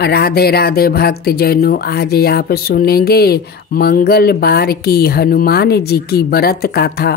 राधे राधे भक्त जनों, आज आप सुनेंगे मंगलवार की हनुमान जी की व्रत कथा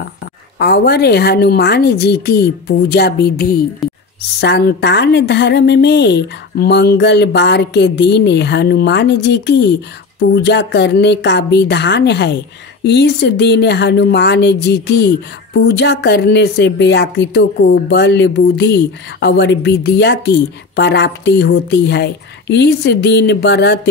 और हनुमान जी की पूजा विधि। संतान धर्म में मंगलवार के दिन हनुमान जी की पूजा करने का विधान है। इस दिन हनुमान जी की पूजा करने से व्याकृतों को बल बुद्धि और विद्या की प्राप्ति होती है। इस दिन व्रत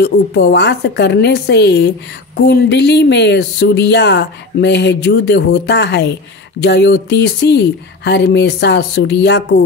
उपवास करने से कुंडली में सूर्य मौजूद होता है। ज्योतिषी हमेशा सूर्य को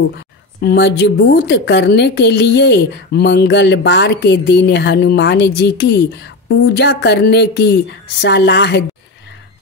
मजबूत करने के लिए मंगलवार के दिन हनुमान जी की पूजा करने की सलाह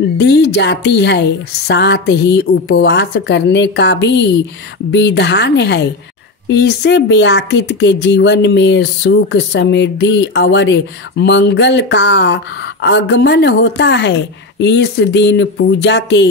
दी जाती है। साथ ही उपवास करने का भी विधान है। इससे व्याकृत के जीवन में सुख समृद्धि और मंगल का आगमन होता है। इस दिन पूजा के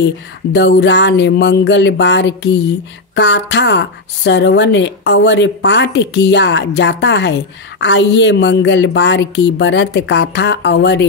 दौरान मंगलवार की कथा श्रवण और पाठ किया जाता है। आइए मंगलवार की व्रत कथा और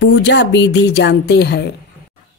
पूजा विधि जानते हैं।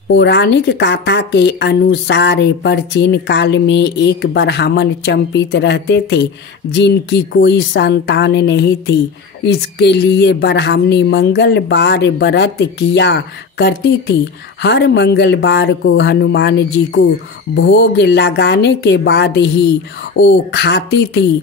पौराणिक कथा के अनुसार प्राचीन काल में एक ब्राह्मण चंपित रहते थे, जिनकी कोई संतान नहीं थी। इसके लिए ब्राह्मणी मंगलवार व्रत किया करती थी। हर मंगलवार को हनुमान जी को भोग लगाने के बाद ही वो खाती थी।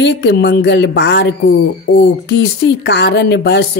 एक मंगलवार को वो किसी कारणवश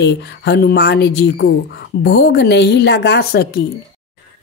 हनुमान जी को भोग नहीं लगा सकी।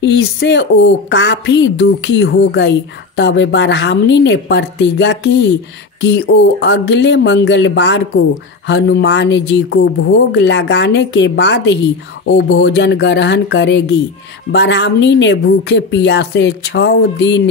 इससे वो काफी दुखी हो गई। तब ब्राह्मणी ने प्रतिज्ञा की कि वो अगले मंगलवार को हनुमान जी को भोग लगाने के बाद ही वो भोजन ग्रहण करेगी। ब्राह्मणी ने भूखे प्यासे 6 दिन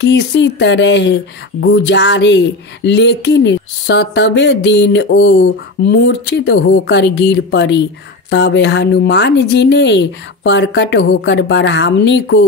किसी तरह गुजारे, लेकिन 7वें दिन वो मूर्छित होकर गिर पड़ी। तब हनुमान जी ने प्रकट होकर ब्राह्मणी को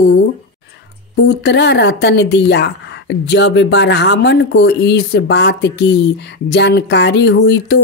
पुत्र रत्न दिया। जब ब्राह्मण को इस बात की जानकारी हुई तो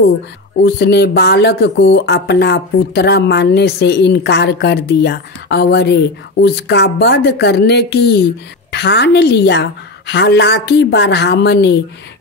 उसने बालक को अपना पुत्र मानने से इनकार कर दिया और उसका वध करने की ठान लिया। हालांकि ब्राह्मण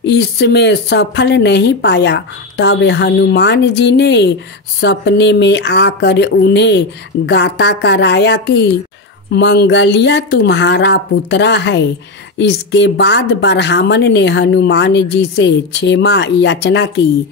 इसमें सफल नहीं पाया। तब हनुमान जी ने सपने में आकर उन्हें गाता कराया कि मंगलिया तुम्हारा पुत्र है। इसके बाद ब्राह्मण ने हनुमान जी से क्षमा याचना की।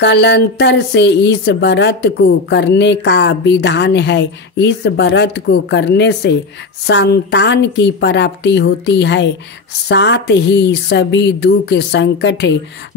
कालांतर से इस व्रत को करने का विधान है। इस व्रत को करने से संतान की प्राप्ति होती है। साथ ही सभी दुख संकट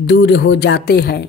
दूर हो जाते हैं।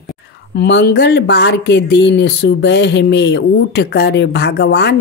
मंगलवार के दिन सुबह में उठकर भगवान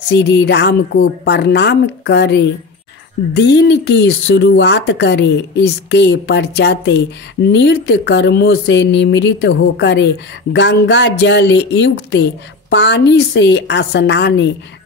श्री राम को प्रणाम करें, दिन की शुरुआत करें। इसके पश्चात नृत्य कर्मों से निवृत्त होकर गंगा जल युक्त पानी से स्नान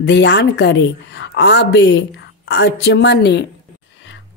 ध्यान करें। अब आचमन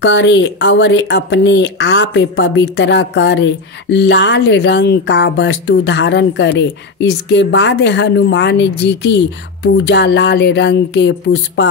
करे और अपने आप पवित्र करे, लाल रंग का वस्त्र धारण करे। इसके बाद हनुमान जी की पूजा लाल रंग के पुष्प,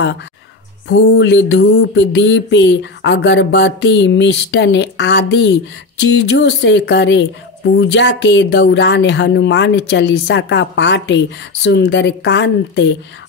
फूल, धूप, दीप, अगरबत्ती, मिष्टन आदि चीजों से करे। पूजा के दौरान हनुमान चालीसा का पाठ, सुंदरकांड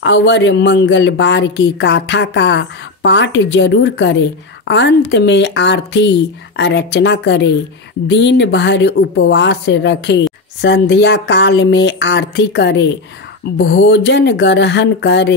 और मंगलवार की कथा का पाठ जरूर करें। अंत में आरती अर्चना करें। दिन भर उपवास रखें। संध्या काल में आरती करें। भोजन ग्रहण कर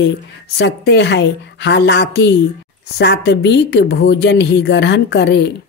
सकते हैं, हालांकि सात्विक भोजन ही ग्रहण करें।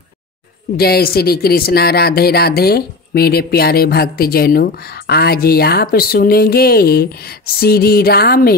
जय श्री कृष्णा। राधे राधे मेरे प्यारे भक्त जनों, आज आप सुनेंगे श्री राम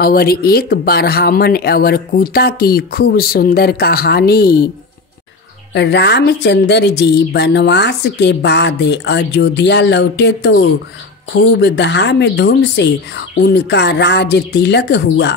और एक ब्राह्मण और कुत्ता की खूब सुंदर कहानी। रामचंद्र जी वनवास के बाद अयोध्या लौटे तो खूब धाम धूम से उनका राज तिलक हुआ।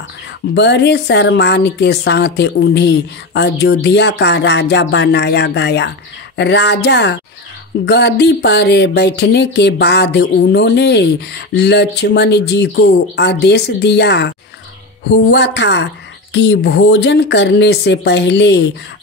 बड़े सम्मान के साथ उन्हें अयोध्या का राजा बनाया गया। राजा गद्दी पर बैठने के बाद उन्होंने लक्ष्मण जी को आदेश दिया हुआ था कि भोजन करने से पहले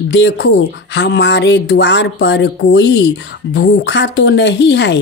देखो हमारे द्वार पर कोई भूखा तो नहीं है।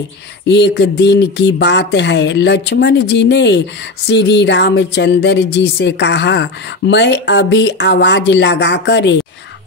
एक दिन की बात है, लक्ष्मण जी ने श्री रामचंद्र जी से कहा, मैं अभी आवाज लगाकर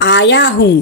आया हूँ,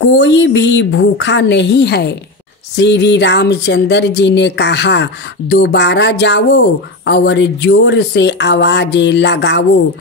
कोई भी भूखा नहीं है। श्री रामचंद्र जी ने कहा, दोबारा जाओ और जोर से आवाज लगाओ,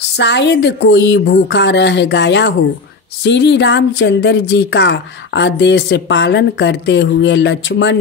शायद कोई भूखा रह गया हो। श्री रामचंद्र जी का आदेश पालन करते हुए लक्ष्मण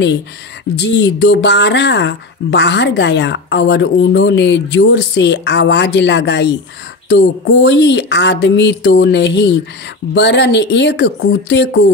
जी दोबारा बाहर गया और उन्होंने जोर से आवाज लगाई तो कोई आदमी तो नहीं वरन एक कुत्ते को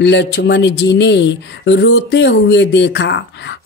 लक्ष्मण जी ने रोते हुए देखा।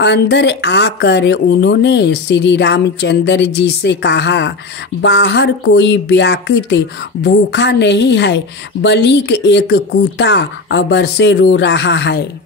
अंदर आकर उन्होंने श्री रामचंद्र जी से कहा, बाहर कोई व्याकुत भूखा नहीं है, बल्कि एक कुत्ता अबर से रो रहा है।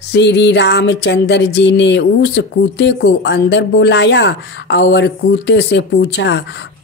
श्री रामचंद्र जी ने उस कुत्ते को अंदर बुलाया और कुत्ते से पूछा,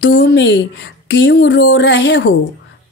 तुम क्यों रो रहे हो?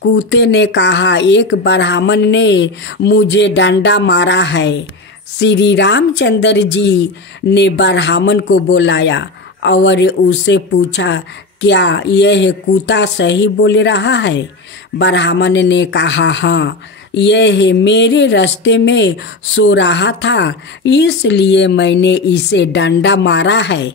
कुत्ते ने कहा, एक ब्राह्मण ने मुझे डंडा मारा है। श्री रामचंद्र जी ने ब्राह्मण को बुलाया और उससे पूछा, क्या यह कुत्ता सही बोल रहा है? ब्राह्मण ने कहा, हाँ, यह मेरे रास्ते में सो रहा था, इसलिए मैंने इसे डंडा मारा है।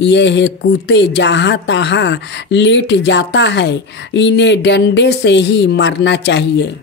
यह कुत्ते जहाँ तहाँ लेट जाता है, इन्हें डंडे से ही मारना चाहिए।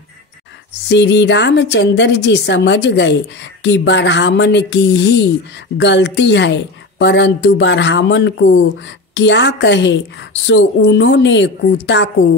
श्री रामचंद्र जी समझ गए कि ब्राह्मण की ही गलती है, परंतु ब्राह्मण को क्या कहे, सो उन्होंने कुत्ता को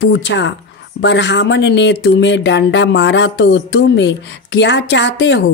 पूछा, ब्राह्मण ने तुम्हें डंडा मारा तो तुम क्या चाहते हो?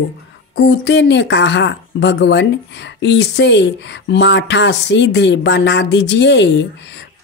कुत्ते ने कहा, भगवान, इसे माथा सीधे बना दीजिए।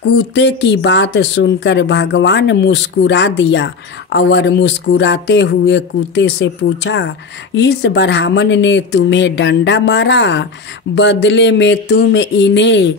कुत्ते की बात सुनकर भगवान मुस्कुरा दिया और मुस्कुराते हुए कुत्ते से पूछा, इस ब्राह्मण ने तुम्हें डंडा मारा, बदले में तुम इन्हें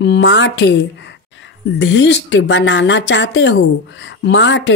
माठ धीष्ट बनाना चाहते हो। माठ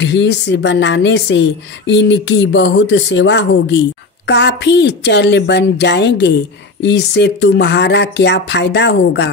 ढीस बनाने से इनकी बहुत सेवा होगी, काफी चल बन जाएंगे, इससे तुम्हारा क्या फायदा होगा?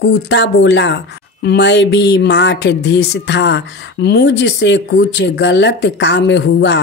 कुत्ता बोला, मैं भी माठ धीस था, मुझसे कुछ गलत काम हुआ,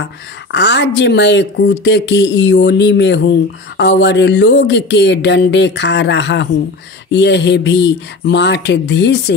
आज मैं कुत्ते की योनि में हूँ और लोग के डंडे खा रहा हूँ। यह भी माठ धीस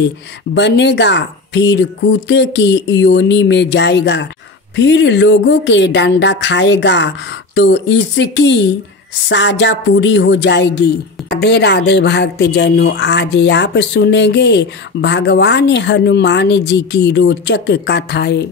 बनेगा, फिर कुत्ते की योनि में जाएगा, फिर लोगों के डंडा खाएगा तो इसकी साजा पूरी हो जाएगी। राधे राधे भक्त जनों, आज आप सुनेंगे भगवान हनुमान जी की रोचक कथाएं।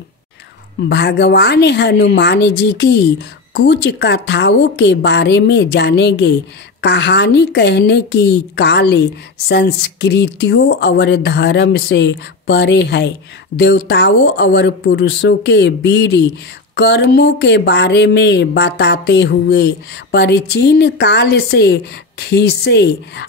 भगवान हनुमान जी की कुछ कथाओं के बारे में जानेंगे। कहानी कहने की काल संस्कृतियों और धर्म से परे है। देवताओं और पुरुषों के वीर कर्मों के बारे में बताते हुए प्राचीन काल से खिस्से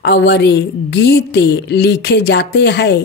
और गीत लिखे जाते हैं।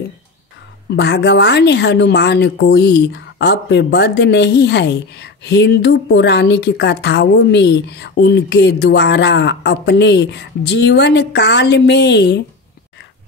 भगवान हनुमान कोई अपबद नहीं है। हिंदू पौराणिक कथाओं में उनके द्वारा अपने जीवन काल में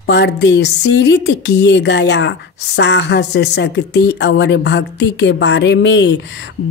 प्रदर्शित किए गया साहस, शक्ति और भक्ति के बारे में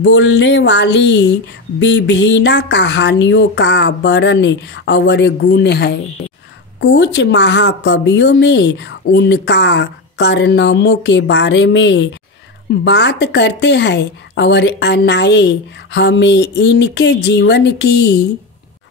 बोलने वाली विभिन्न कहानियों का वर्णन और गुण है। कुछ महाकवियों में उनका कारनामों के बारे में बात करते हैं और अन्य हमें इनके जीवन की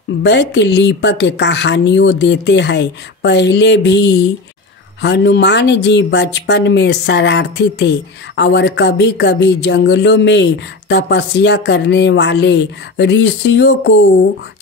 वैकल्पिक कहानियों देते हैं। पहले भी हनुमान जी बचपन में शरारती थे और कभी कभी जंगलों में तपस्या करने वाले ऋषियों को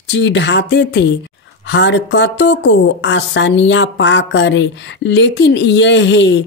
चिढ़ाते थे, हरकतों को आसानियाँ पाकर। लेकिन यह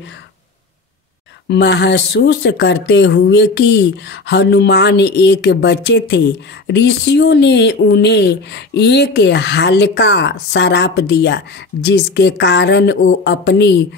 महसूस करते हुए कि हनुमान एक बच्चे थे, ऋषियों ने उन्हें एक हल्का श्राप दिया, जिसके कारण वो अपनी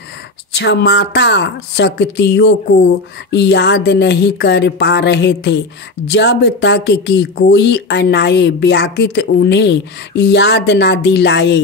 क्षमता शक्तियों को याद नहीं कर पा रहे थे, जब तक कि कोई अन्याय व्याकृत उन्हें याद न दिलाए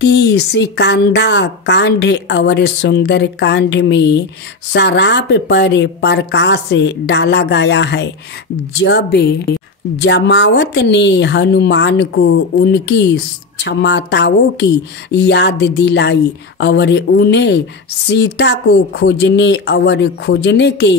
कि सिकंदा कांड और सुंदर कांड में श्राप पर प्रकाश डाला गया है। जब जमावत ने हनुमान को उनकी क्षमताओं की याद दिलाई और उन्हें सीता को खोजने के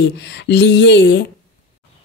लिए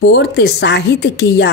प्रोत्साहित किया,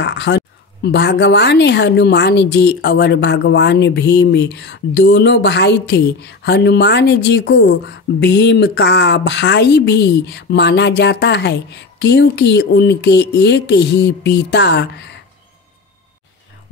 भगवान हनुमान जी और भगवान भीम दोनों भाई थे। हनुमान जी को भीम का भाई भी माना जाता है, क्योंकि उनके एक ही पिता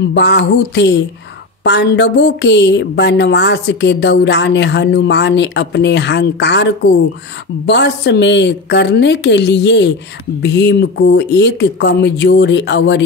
बाहु थे। पांडवों के वनवास के दौरान हनुमान ने अपने अहंकार को बस में करने के लिए भीम को एक कमजोर और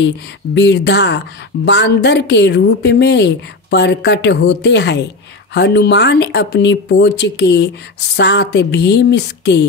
वृद्धा बांदर के रूप में प्रकट होते हैं। हनुमान अपनी पूंछ के साथ भीम के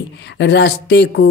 रास्ते को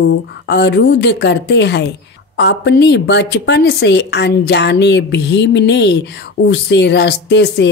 अवरुद्ध करते हैं। अपनी बचपन से अनजाने भीम ने उसे रास्ते से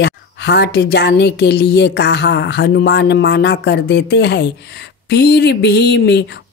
हट जाने के लिए कहा। हनुमान मना कर देते हैं। फिर भीम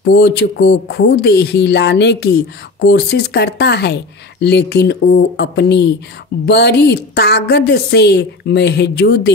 पूंछ को खुद हिलाने की कोशिश करता है, लेकिन वो अपनी बड़ी ताकत से महजूद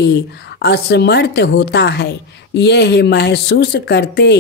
असमर्थ होता है, यह महसूस करते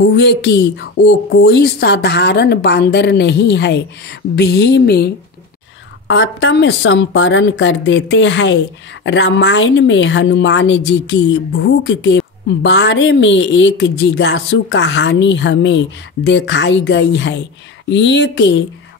हुए कि वो कोई साधारण बांदर नहीं है। भीम आत्मसमर्पण कर देते हैं। रामायण में हनुमान जी की भूख के बारे में एक जिज्ञासु कहानी हमें दिखाई गई है। एक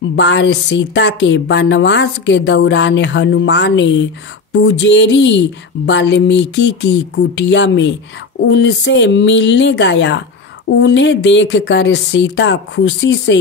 बार सीता के वनवास के दौरान हनुमान ने पुजारी वाल्मीकि की कुटिया में उनसे मिलने गया। उन्हें देखकर सीता खुशी से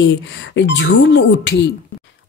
झूम उठी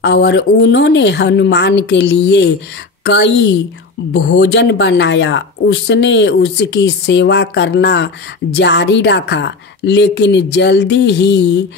और उन्होंने हनुमान के लिए कई भोजन बनाया। उसने उसकी सेवा करना जारी रखा, लेकिन जल्दी ही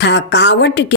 थकावट के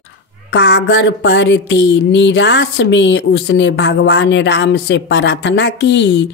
कागर पर थी। निराश में उसने भगवान राम से प्रार्थना की,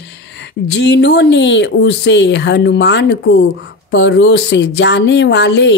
जिन्होंने उसे हनुमान को परोसे जाने वाले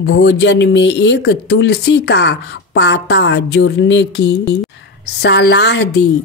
भोजन में एक तुलसी का पाता जोड़ने की सलाह दी।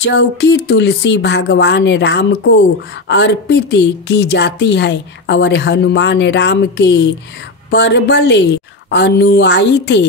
चौकी तुलसी भगवान राम को अर्पित की जाती है और हनुमान राम के प्रबल अनुयायी थे।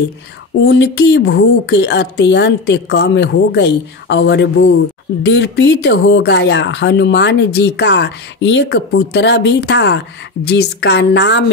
उनकी भूख अत्यंत कम हो गई और वो दृढ़ हो गया। हनुमान जी का एक पुत्र भी था, जिसका नाम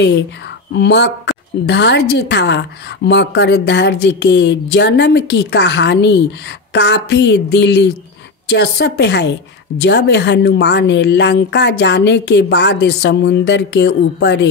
मकरध्वज था। मकरध्वज के जन्म की कहानी काफी दिलचस्प है। जब हनुमान लंका जाने के बाद समुद्र के ऊपर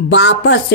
वापस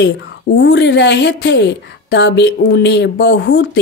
उड़ रहे थे, तब उन्हें बहुत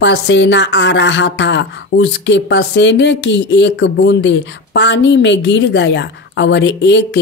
पसीना आ रहा था। उसके पसीने की एक बूंद पानी में गिर गया और एक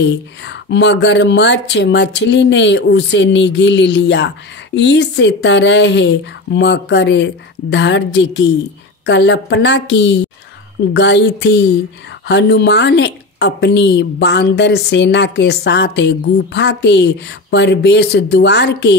मगरमच्छ मछली ने उसे निगल लिया। इस तरह मकरध्वज की कल्पना की गई थी। हनुमान अपनी बांदर सेना के साथ गुफा के प्रवेश द्वार के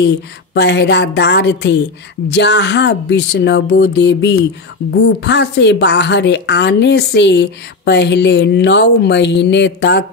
पहरादार थे, जहां वैष्णो देवी गुफा से बाहर आने से पहले 9 महीने तक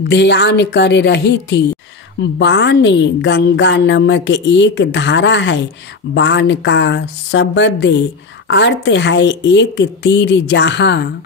ध्यान कर रही थी। बाण गंगा नामक एक धारा है। बाण का शब्द अर्थ है एक तीर। जहां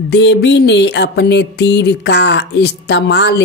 देवी ने अपने तीर का इस्तेमाल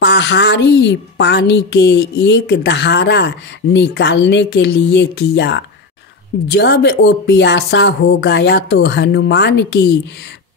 पहाड़ी पानी के एक धारा निकालने के लिए किया। जब वो प्यासा हो गया तो हनुमान की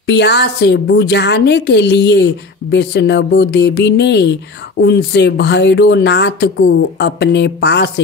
प्यास बुझाने के लिए वैष्णो देवी ने उनसे भैरवनाथ को अपने पास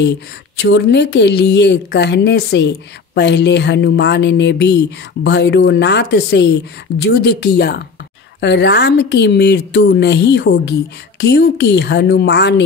छोड़ने के लिए कहने से पहले हनुमान ने भी भैरवनाथ से युद्ध किया। राम की मृत्यु नहीं होगी, क्योंकि हनुमान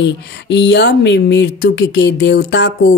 यम मृत्यु के देवता को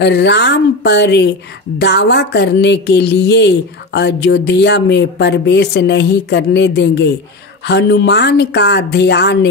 राम पर दावा करने के लिए अयोध्या में प्रवेश नहीं करने देंगे। हनुमान का ध्यान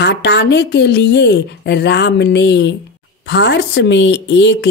हटाने के लिए राम ने फर्श में एक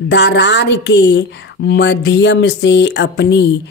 दरार के माध्यम से अपनी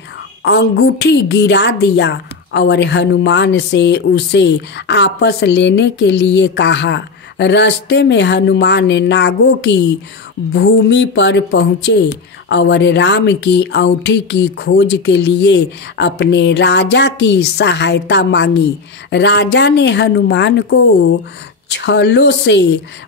अंगूठी गिरा दिया और हनुमान से उसे आपस लेने के लिए कहा। रास्ते में हनुमान नागों की भूमि पर पहुँचे और राम की अंगूठी की खोज के लिए अपने राजा की सहायता मांगी। राजा ने हनुमान को छलों से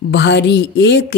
भरी एक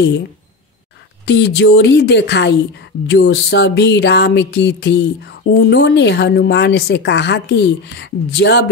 तिजोरी दिखाई जो सभी राम की थी। उन्होंने हनुमान से कहा कि जब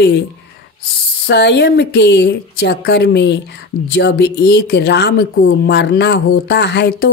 स्वयं के चक्कर में जब एक राम को मरना होता है तो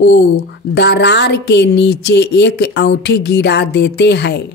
वो दरार के नीचे एक अंगूठी गिरा देते हैं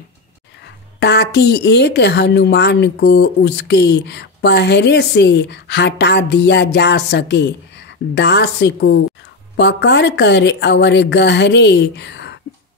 ताकि एक हनुमान को उसके पहरे से हटा दिया जा सके। दास को पकड़कर और गहरे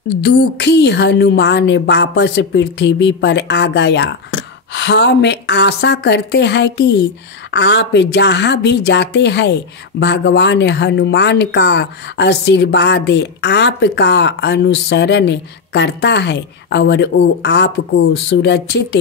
दुखी हनुमान वापस पृथ्वी पर आ गया। हम आशा करते हैं कि आप जहाँ भी जाते हैं भगवान हनुमान का आशीर्वाद आपका अनुसरण करता है और वो आपको सुरक्षित,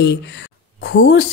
खुश,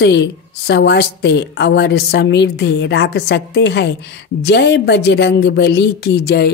स्वस्थ और समृद्ध रख सकते हैं। जय बजरंगबली की जय।